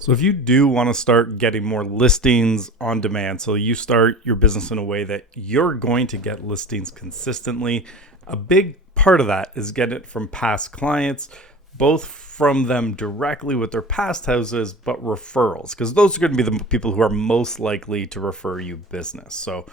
So if you do want to start getting more listings on demand, so you start your business in a way that you're going to get listings consistently, a big part of that is get it from past clients, both from them directly with their past houses, but referrals, because those are going to be the people who are most likely to refer you business. So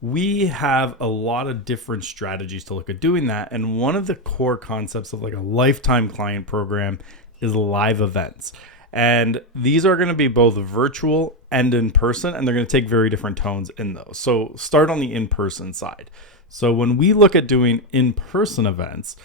we have a lot of different strategies to look at doing that. And one of the core concepts of like a lifetime client program is live events. And these are going to be both virtual and in person, and they're going to take very different tones in those. So start on the in-person side. So when we look at doing in-person events,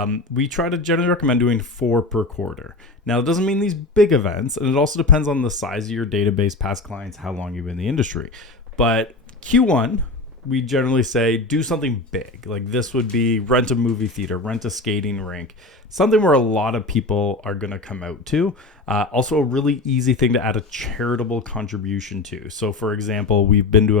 we try to generally recommend doing 4 per quarter. Now, it doesn't mean these big events, and it also depends on the size of your database, past clients, how long you've been in the industry. But Q1, we generally say do something big. Like this would be rent a movie theater, rent a skating rink, something where a lot of people are going to come out to. Also, a really easy thing to add a charitable contribution to. So, for example, we've been to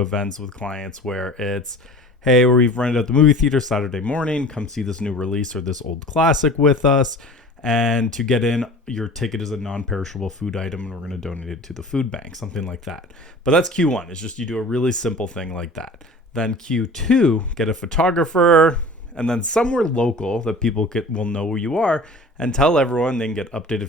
events with clients where it's, hey, we've rented out the movie theater Saturday morning, come see this new release or this old classic with us. And to get in, your ticket is a non-perishable food item and we're going to donate it to the food bank, something like that. But that's Q1. It's just you do a really simple thing like that. Then Q2, get a photographer, and then somewhere local that people will know who you are, and tell everyone they can get updated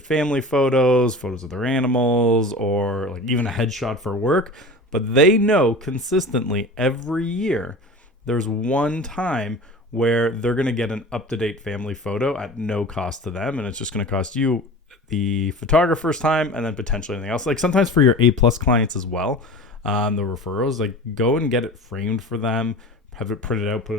family photos, photos of their animals, or like even a headshot for work. But they know consistently every year there's one time where they're going to get an up-to-date family photo at no cost to them, and it's just going to cost you the photographer's time and then potentially anything else. Like sometimes for your A-plus clients as well, the referrals, like go and get it framed for them, have it printed out, put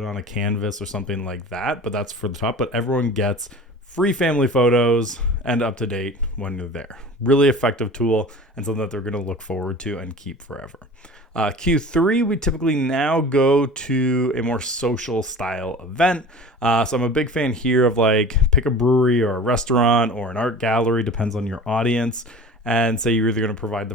it on a canvas or something like that. But that's for the top. But everyone gets free family photos and up to date when they're there. Really effective tool and something that they're going to look forward to and keep forever. Q3, we typically now go to a more social style event. So I'm a big fan here of like pick a brewery or a restaurant or an art gallery, depends on your audience. And say you're either going to provide the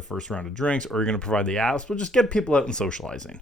first round of drinks or you're going to provide the apps, but just get people out and socializing.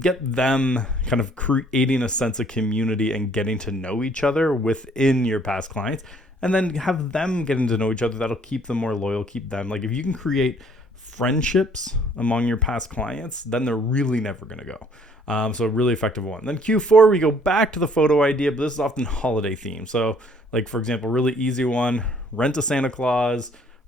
Get them kind of creating a sense of community and getting to know each other within your past clients, and then have them getting to know each other. That'll keep them more loyal, keep them, like if you can create friendships among your past clients, then they're really never going to go. So a really effective one. Then Q4, we go back to the photo idea, but this is often holiday themed. So like, for example, really easy one, rent a Santa Claus,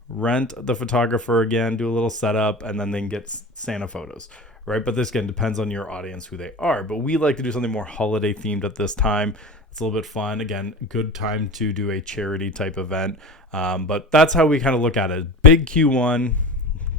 rent the photographer again, do a little setup, and then they can get Santa photos, right? But this again depends on your audience, who they are. But we like to do something more holiday themed at this time. It's a little bit fun. Again, good time to do a charity type event. But that's how we kind of look at it. Big Q1,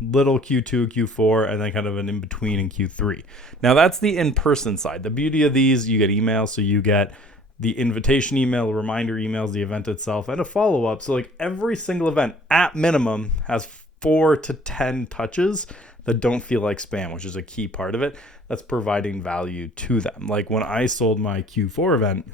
little Q2, Q4, and then kind of an in-between in Q3. Now that's the in-person side. The beauty of these, you get emails, so you get the invitation email, reminder emails, the event itself, and a follow-up. So like every single event at minimum has 4 to 10 touches that don't feel like spam, which is a key part of it. That's providing value to them. Like when I sold my Q4 event,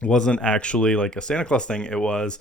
it wasn't actually like a Santa Claus thing. It was,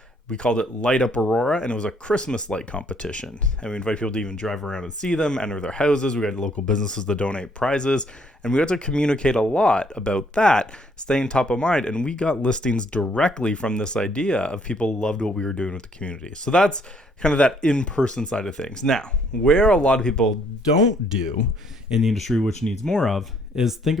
we called it Light Up Aurora, and it was a Christmas light competition. And we invite people to even drive around and see them, enter their houses. We had local businesses to donate prizes. And we got to communicate a lot about that, staying top of mind. And we got listings directly from this idea of people loved what we were doing with the community. So that's kind of that in-person side of things. Now, where a lot of people don't do in the industry, which needs more of, is think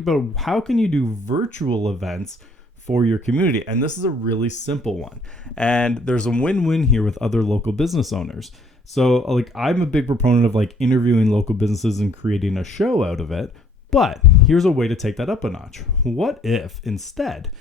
about how can you do virtual events for your community. And this is a really simple one. And there's a win-win here with other local business owners. So like I'm a big proponent of like interviewing local businesses and creating a show out of it. But here's a way to take that up a notch. What if instead,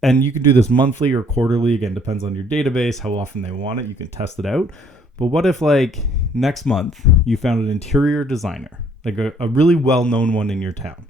and you can do this monthly or quarterly, again, depends on your database, how often they want it, you can test it out. But what if like next month you found an interior designer, like a really well-known one in your town,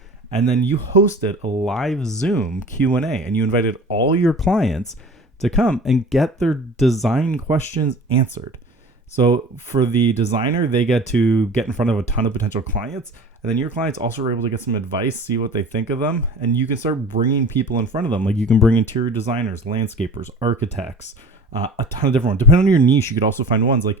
and then you hosted a live Zoom Q&A and you invited all your clients to come and get their design questions answered. So for the designer, they get to get in front of a ton of potential clients. And then your clients also are able to get some advice, see what they think of them. And you can start bringing people in front of them. Like you can bring interior designers, landscapers, architects, a ton of different ones. Depending on your niche, you could also find ones like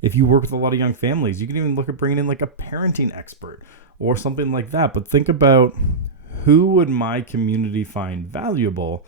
if you work with a lot of young families, you can even look at bringing in like a parenting expert or something like that. But think about who would my community find valuable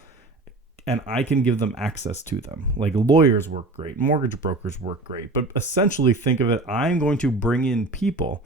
and I can give them access to them. Like lawyers work great, mortgage brokers work great, but essentially think of it, I'm going to bring in people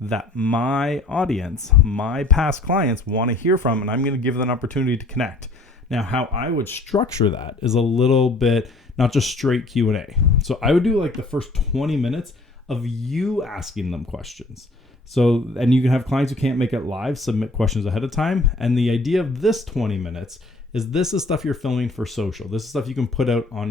that my audience, my past clients want to hear from, and I'm going to give them an opportunity to connect. Now, how I would structure that is a little bit, not just straight Q&A. So I would do like the first 20 minutes of you asking them questions. So, and you can have clients who can't make it live submit questions ahead of time. And the idea of this 20 minutes is this is stuff you're filming for social. This is stuff you can put out on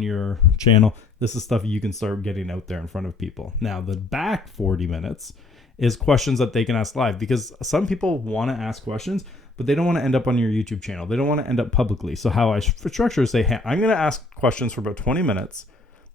your channel. This is stuff you can start getting out there in front of people. Now, the back 40 minutes is questions that they can ask live, because some people want to ask questions, but they don't want to end up on your YouTube channel. They don't want to end up publicly. So how I structure is say, hey, I'm going to ask questions for about 20 minutes.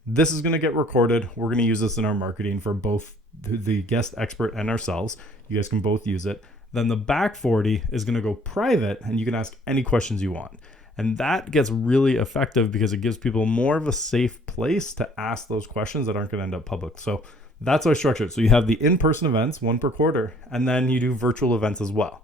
This is going to get recorded. We're going to use this in our marketing for both the guest expert and ourselves. You guys can both use it. Then the back 40 is going to go private, and you can ask any questions you want. And that gets really effective because it gives people more of a safe place to ask those questions that aren't going to end up public. So that's how I structure it. So you have the in-person events, 1 per quarter, and then you do virtual events as well.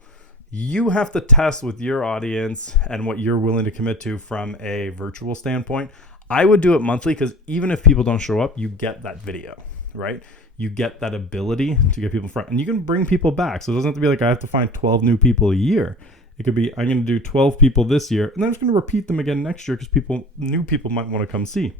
You have to test with your audience and what you're willing to commit to from a virtual standpoint. I would do it monthly, because even if people don't show up, you get that video, right? You get that ability to get people in front, and you can bring people back. So it doesn't have to be like I have to find 12 new people a year. It could be I'm going to do 12 people this year, and then I'm just going to repeat them again next year because new people might want to come see,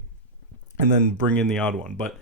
and then bring in the odd one. But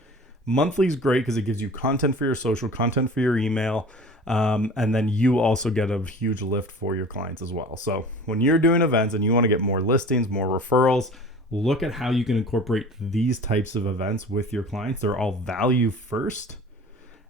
monthly is great because it gives you content for your social, content for your email, and then you also get a huge lift for your clients as well. So when you're doing events and you want to get more listings, more referrals, look at how you can incorporate these types of events with your clients. They're all value first.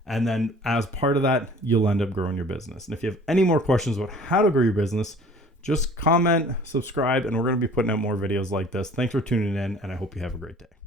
And then as part of that, you'll end up growing your business. And if you have any more questions about how to grow your business, just comment, subscribe, and we're going to be putting out more videos like this. Thanks for tuning in, and I hope you have a great day.